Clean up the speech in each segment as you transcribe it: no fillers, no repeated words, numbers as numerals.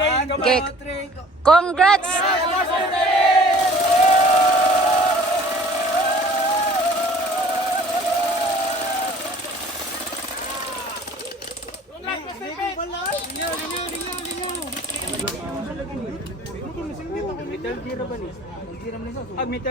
Okay. Congrats!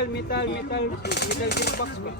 Metal gear box ba?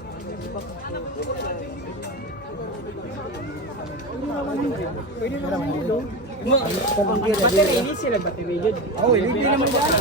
Pwede naman dito. Battery ini sila battery jud. Oh, hindi naman dyan.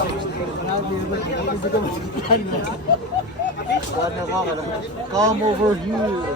Come over here.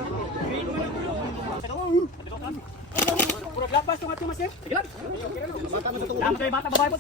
Lapas tong ato masir. Sige lang. Dapat kay bata babae po.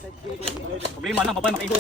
Problema lang babae makaigo.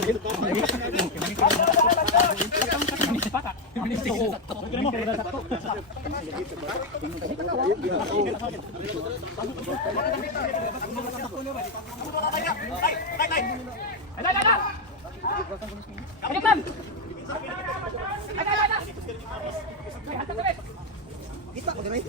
Kita ko diri.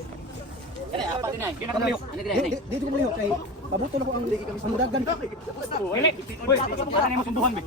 Dito ko maliho kay pabuto na ko ang sandagan. Dili. Hoy, para nimo sumbuhan be.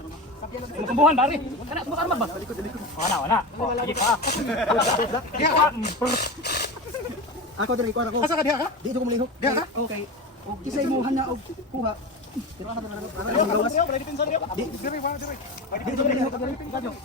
Nimo sumbuhan bari. Kana sumbak armag ba? Wala. Sige pa. Ako diri ko ako. Asa ka diha ka? Dito ko maliho. Diha ka? Okay. O kisay mo hana og kuha. Dito ko maliho ka diri.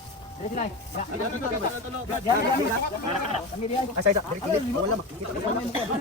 Asay sa diri wala makikita ko na mo ko.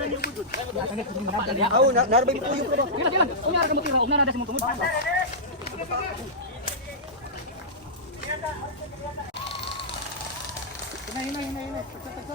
Aw narbay po yung ko. Dila. Unya ra mo tira, ugna na des mo tumod. Hina.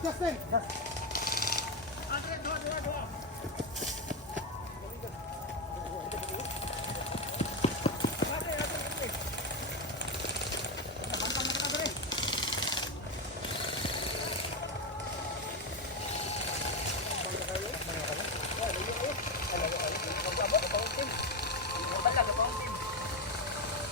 Justin.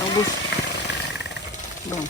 Naubos. Bang.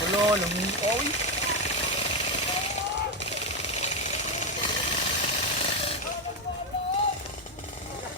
Hello, lumi. Oy.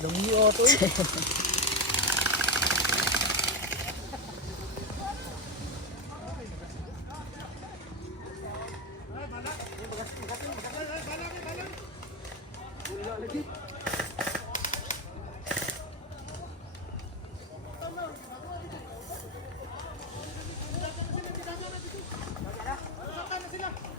Lumi to.